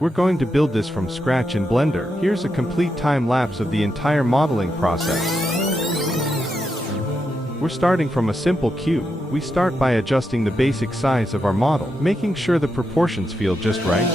We're going to build this from scratch in Blender. Here's a complete time lapse of the entire modeling process. We're starting from a simple cube. We start by adjusting the basic size of our model, making sure the proportions feel just right.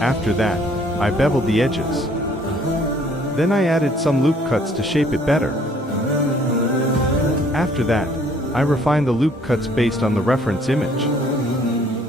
After that, I beveled the edges. Then I added some loop cuts to shape it better. After that, I refined the loop cuts based on the reference image.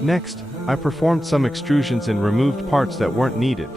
Next, I performed some extrusions and removed parts that weren't needed.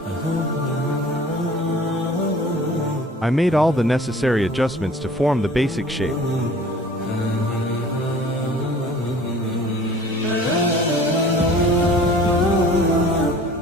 I made all the necessary adjustments to form the basic shape.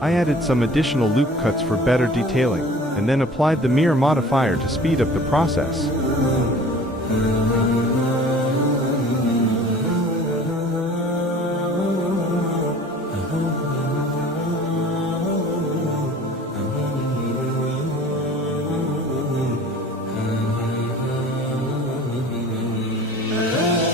I added some additional loop cuts for better detailing, and then applied the mirror modifier to speed up the process.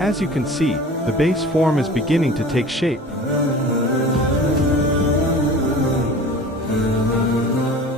As you can see, the base form is beginning to take shape.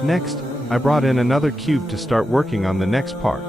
Next, I brought in another cube to start working on the next part.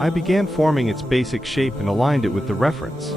I began forming its basic shape and aligned it with the reference.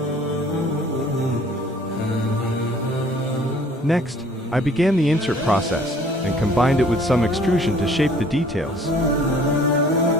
Next, I began the insert process and combined it with some extrusion to shape the details.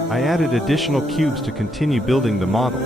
I added additional cubes to continue building the model.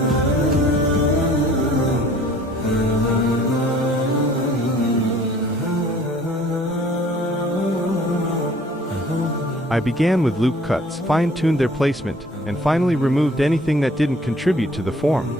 I began with loop cuts, fine-tuned their placement, and finally removed anything that didn't contribute to the form.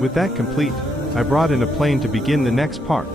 With that complete, I brought in a plane to begin the next part.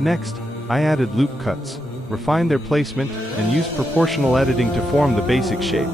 Next, I added loop cuts, refined their placement, and used proportional editing to form the basic shape.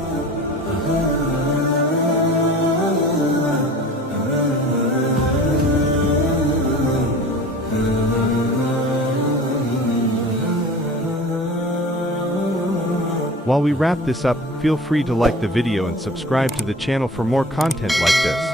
While we wrap this up, feel free to like the video and subscribe to the channel for more content like this.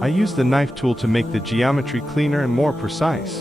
I used the knife tool to make the geometry cleaner and more precise.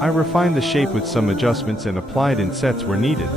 I refined the shape with some adjustments and applied insets where needed.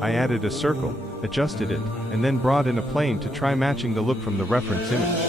I added a circle, adjusted it, and then brought in a plane to try matching the look from the reference image.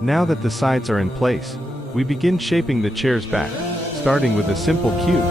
Now that the sides are in place, we begin shaping the chair's back, starting with a simple cube.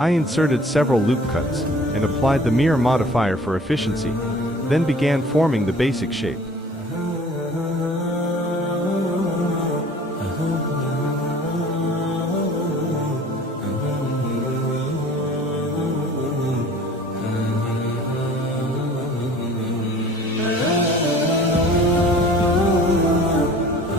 I inserted several loop cuts, and applied the mirror modifier for efficiency, then began forming the basic shape.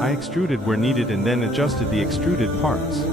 I extruded where needed and then adjusted the extruded parts.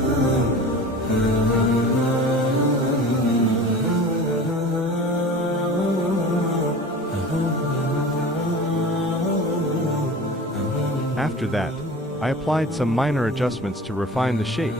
After that, I applied some minor adjustments to refine the shape.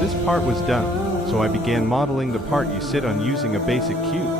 This part was done, so I began modeling the part you sit on using a basic cube.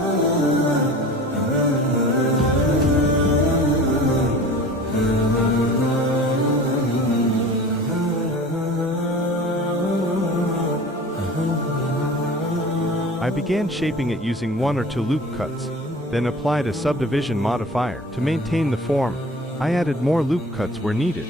I began shaping it using 1 or 2 loop cuts, then applied a subdivision modifier. To maintain the form, I added more loop cuts where needed.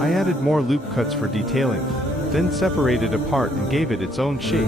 I added more loop cuts for detailing, then separated apart and gave it its own shape.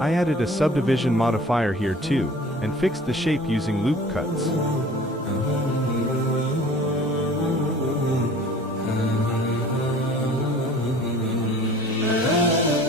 I added a subdivision modifier here too, and fixed the shape using loop cuts.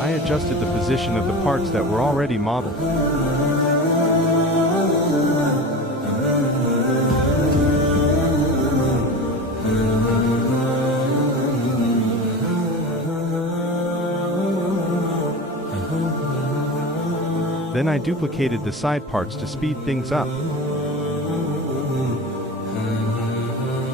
I adjusted the position of the parts that were already modeled. Then I duplicated the side parts to speed things up.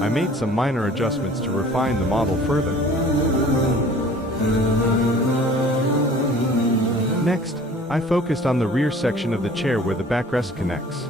I made some minor adjustments to refine the model further. Next, I focused on the rear section of the chair where the backrest connects.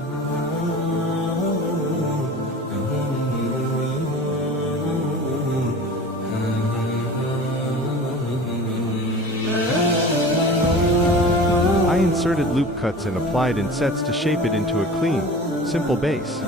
I inserted loop cuts and applied insets to shape it into a clean, simple base.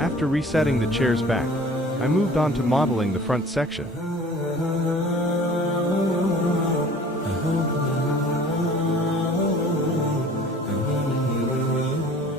After resetting the chair's back, I moved on to modeling the front section.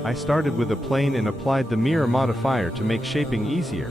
I started with a plane and applied the mirror modifier to make shaping easier.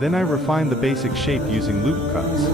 Then I refined the basic shape using loop cuts.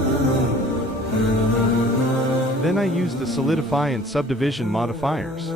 Then I used the solidify and subdivision modifiers.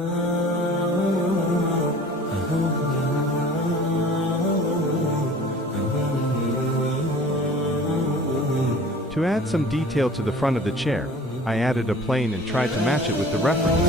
To add some detail to the front of the chair, I added a plane and tried to match it with the reference.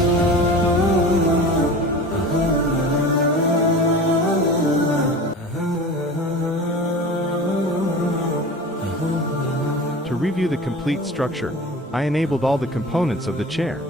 To review the complete structure, I enabled all the components of the chair.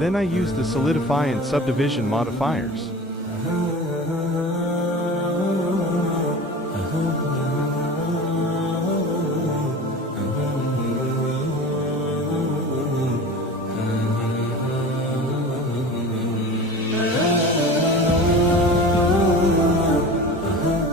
Then I used the solidify and subdivision modifiers.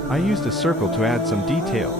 I used a circle to add some detail.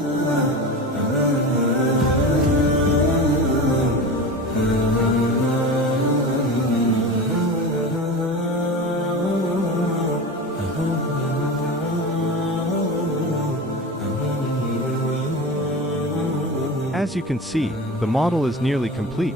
As you can see, the model is nearly complete.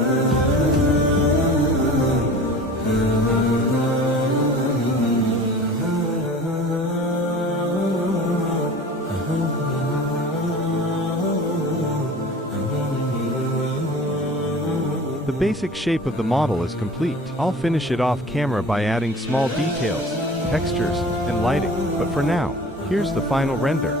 The basic shape of the model is complete. I'll finish it off camera by adding small details, textures, and lighting, but for now, here's the final render.